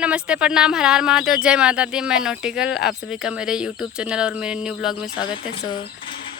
नमस्ते, प्रणाम, हर हर महादेव, जय माता दी। मैं नॉटिकल, आप सभी का मेरे यूट्यूब चैनल और मेरे न्यू ब्लॉग में स्वागत है।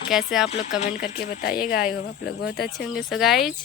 कैसे आप लोग कमेंट करके बताइएगा। आई होप आप लोग बहुत अच्छे होंगे। गाइज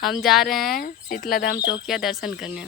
हम जा रहे हैं शीतला धाम चौकिया दर्शन करने।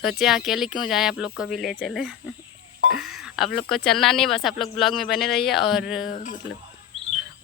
सोचे अकेले क्यों जाएं, आप लोग को भी ले चले। आप लोग को चलना नहीं, बस आप लोग ब्लॉग में बने रहिए और मतलब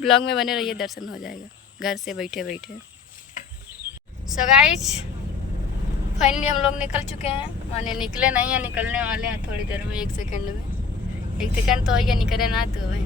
ब्लॉग में बने रहिए, दर्शन हो जाएगा घर से बैठे बैठे। गाइज फाइनली हम लोग निकल चुके हैं, माने निकले नहीं है, निकलने वाले हैं थोड़ी देर में, 1 सेकंड में। 1 सेकंड तो ये निकले ना तो भाई।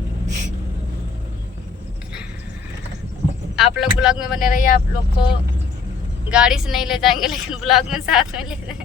आप लोग ब्लॉग में बने रहिए। आप लोग को गाड़ी से नहीं ले जाएंगे, लेकिन ब्लॉग में साथ में ले जाएंगे।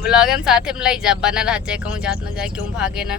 ब्लॉग में साथ में ले जा, बना रह जाए, कहूँ जात ना जाए, क्यों भागे ना।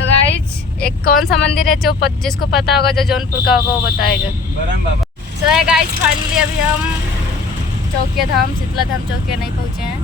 गाइज एक कौन सा मंदिर है जो जिसको पता होगा, जो जौनपुर का होगा वो बताएगा। बाबा। गाइस फाइनली अभी हम चौकिया धाम शीतला धाम चौकिया नहीं पहुँचे हैं।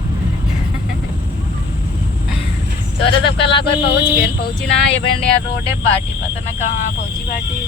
सोरे सब कला कोई पहुँची ना, ये बहन यार रोड है बाटी, पता ना कहाँ पहुँची बाटी।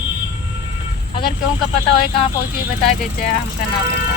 अगर क्यों का पता हो कहाँ पहुँची बता देते हैं, हमका ना पता।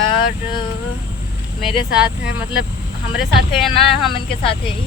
और मेरे साथ है, मतलब हमारे साथ है ना, हम इनके साथ है ही।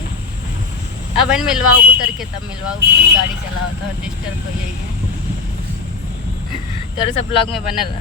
अब इन मिलवाओ उतर के तब मिलवाओ, गाड़ी चलाओ तो डिस्टर्ब तो यही है। तो सब ब्लॉग में बना रहा।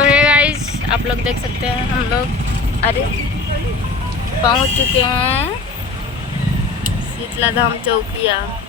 हे गाइस आप लोग देख सकते हैं, हम लोग अरे पहुंच चुके हैं शीतला धाम चौकिया।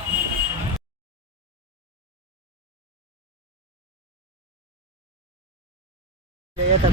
तो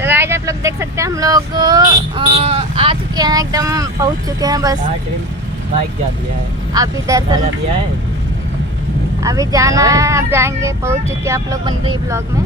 गाइस आप लोग देख सकते हैं, हम लोग आ चुके हैं, एकदम पहुंच चुके हैं। बस बाइक जा दिया है, अभी दर्शन दिया है, अभी जाना है, अब जाएंगे। पहुंच चुके हैं, आप लोग बन रही ब्लॉग में।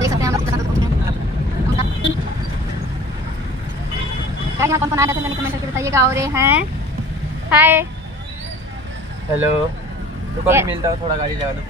देख सकते हैं हम यहाँ कौन आ रहा है, कमेंट करके बताइएगा। और हैं हाय हेलो, तो कभी मिलता हो, थोड़ा गाड़ी लगा दो।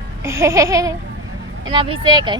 इन अभिषेक है।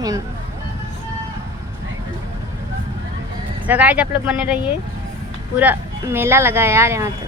तो गाइस आप लोग बने रहिए, पूरा मेला लगा है यार यहाँ तो।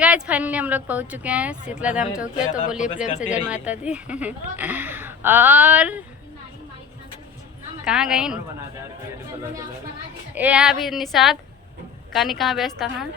गाइस फाइनली हम लोग पहुँच चुके हैं शीतला धाम चौकिया। तो बोलिए प्रेम से जय माता दी। और कहाँ गई ये अभी निषाद कहानी कहाँ व्यस्त है,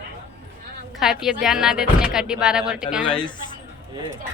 खाए पिए ध्यान ना देते हैं। कड्डी 12 बोल्ट के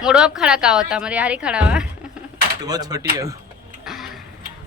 मुड़ो अब खड़ा का होता, हमारे यार ही खड़ा हुआ। तो बहुत छोटी है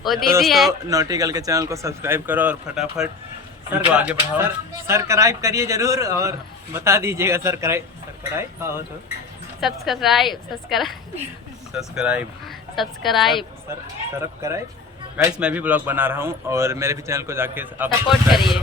वो दीदी है। नॉटिकल के चैनल को सब्सक्राइब करो और फटाफट इनको आगे बढ़ाओ। सब्सक्राइब करिए जरूर और बता दीजिएगा सब्सक्राइब हो तो सब्सक्राइब। गाइस मैं भी ब्लॉग बना रहा हूँ और मेरे भी चैनल को जाके आप सपोर्ट करिए।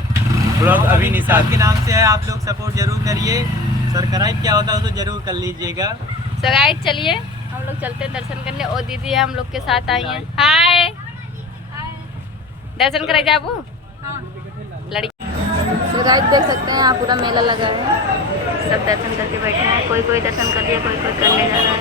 ब्लॉग अभी निषाद के नाम से है, आप लोग सपोर्ट जरूर करिए। सब्सक्राइब क्या होता है वो तो जरूर कर लीजिएगा। तो गाइस चलिए हम लोग चलते हैं दर्शन करने। और दीदी है हम लोग के साथ आई हैं। हाय दर्शन करे जाबू लड़की। तो गाइस देख सकते हैं, यहाँ पूरा मेला लगा है, सब दर्शन करके बैठे हैं। कोई कोई दर्शन कर लिया, कोई कोई करने जा रहा है।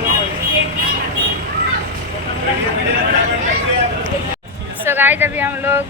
तो गाइस अभी हम लोग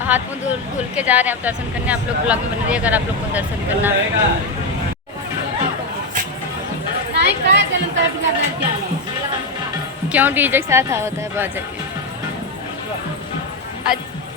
हाथ मुंह धुल के जा रहे हैं अब दर्शन करने। आप लोग ब्लॉग में बन रही है अगर आप लोग को दर्शन करना है। क्यों डीजे के साथ होता है बाजा के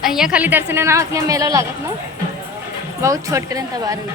अहिया खाली दर्शन ना होती है, मेला लागत ना बहुत छोट करें तब आ रहे।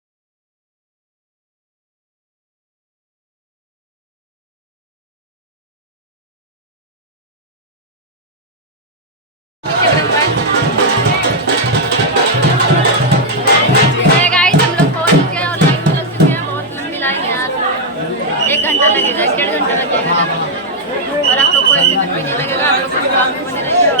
और आप लोग को ऐसे भी नहीं लगेगा, आप लोग को ब्लॉग में बने रहिए। और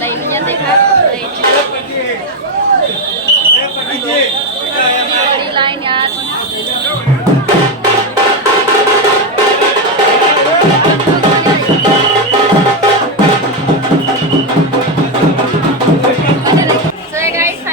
लाइनियाँ देखा बड़ी लाइन यार।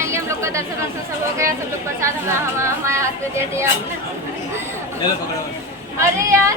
सब लोग का दर्शन सब हो गया, सब लोग प्रसाद हमारे हाथ में दे दिया आपने। ले लो पकड़ो। अरे यार,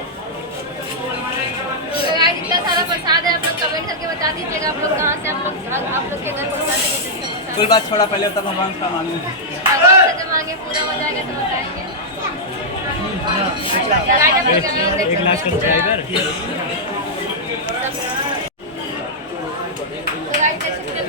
तो यार इतना सारा प्रसाद है, आप लोग कमेंट करके बता दीजिएगा आप लोग कहाँ से, आप लोग के घर पहुँचा देंगे। कोई बात छोड़ा, पहले तब भगवान का मांगे। भगवान से जब मांगे पूरा हो जाएगा तो बताएंगे। एक लाख सब्सक्राइबर।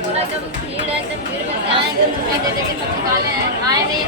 पूरा जब भीड़ है, जब भीड़ में आए तो दे दे के सब निकाले हैं, आए नहीं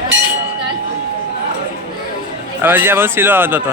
आवाज बहुत स्लो आवाज बता,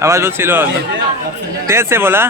आवाज बहुत स्लो आवाज, तेज से बोला।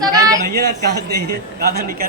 भैया कहाँ से कहाँ निकल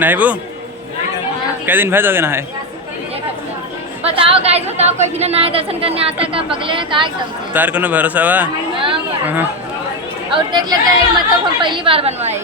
नहीं बू कई दिन भैज हो गए ना है। बताओ गाइस, बताओ कोई बिना नहाए दर्शन करने आता है का? पगले है का एकदम से? तार को भरोसा बा। हाँ। और देख लेते हैं, मतलब हम पहली बार बनवाए,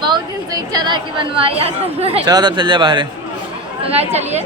बहुत दिन से इच्छा था कि बनवाए, आज बनवाए। चलो तब चल जा बाहर। तो गाइस चलिए।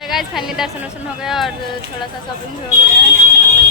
गाइस फाइनली दर्शन वर्शन हो गया और थोड़ा सा शॉपिंग भी हो गया है,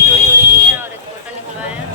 चूड़ी उड़ी लिए हैं और एक फोटो निकलवाए हैं।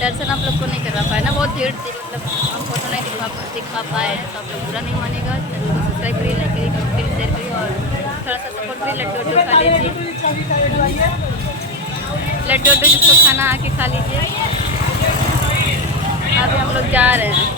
दर्शन आप लोग को नहीं करवा पाए ना, बहुत भीड़ थी, मतलब हम फोटो नहीं दिखा पाए हैं, तो आप लोग बुरा नहीं मानेगा। सब्सक्राइब करिए, लाइक करिए, कमेंट करिए, शेयर करिए और थोड़ा सा सपोर्ट करिए। लड्डू उड्डू खा लीजिए, लड्डू उड्डू जिसको खाना आके खा लीजिए। अभी हम लोग जा रहे हैं।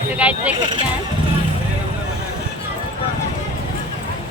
तो गाइस देख सकते हैं,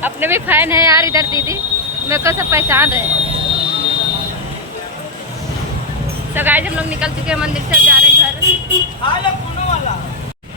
अपने भी फैन है यार इधर दीदी, मेरे को सब पहचान रहे हैं। तो गाइस हम लोग निकल चुके हैं मंदिर से, जा रहे हैं घर।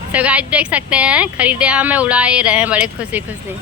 तो गाइस देख सकते हैं, खरीदे हमें उड़ाए रहे हैं बड़े खुशी खुशी।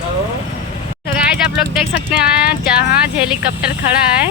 तो गाइस आप लोग देख सकते हैं जहाँ हेलीकॉप्टर खड़ा है,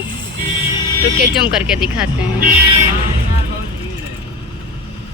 रुके जूम करके दिखाते हैं।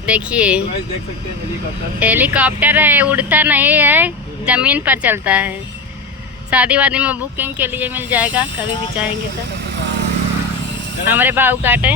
देखिए देख सकते हैं हेलीकॉप्टर है, उड़ता नहीं है, जमीन पर चलता है। शादी वादी में बुकिंग के लिए मिल जाएगा, कभी भी चाहेंगे तो। हमारे बाबू काटे।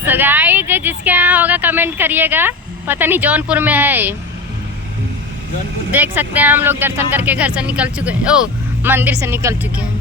तो गाइस जिसके यहाँ होगा कमेंट करिएगा, पता नहीं जौनपुर में है। देख सकते हैं हम लोग दर्शन करके घर से निकल चुके हैं, ओ मंदिर से निकल चुके हैं।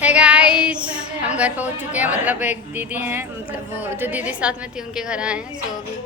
है गाइस हम घर पहुंच चुके हैं, मतलब एक दीदी हैं, मतलब वो जो दीदी साथ में थी उनके घर आए हैं। सो अभी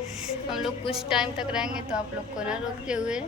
हम लोग कुछ टाइम तक रहेंगे, तो आप लोग को ना रोकते हुए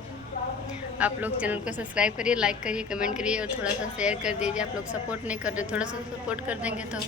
आप लोग चैनल को सब्सक्राइब करिए, लाइक करिए, कमेंट करिए और थोड़ा सा शेयर कर दीजिए। आप लोग सपोर्ट नहीं कर रहे, थोड़ा सा सपोर्ट कर देंगे तो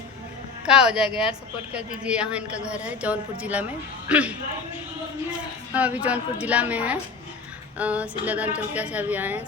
क्या हो जाएगा यार, सपोर्ट कर दीजिए। यहाँ इनका घर है जौनपुर ज़िला में। हम अभी जौनपुर ज़िला में हैं, सिल्लाधाम चौकिया से अभी आए हैं।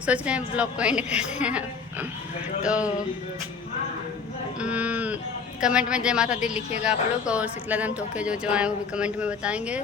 सोच रहे हैं ब्लॉग को एंड करते हैं। तो कमेंट में जय माता दी लिखिएगा आप लोग, और सिल्लाधाम चौकिया जो आए वो भी कमेंट में बताएंगे।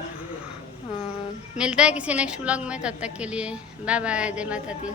मिलता है किसी नेक्स्ट ब्लॉग में, तब तक के लिए बाय बाय, जय माता दी।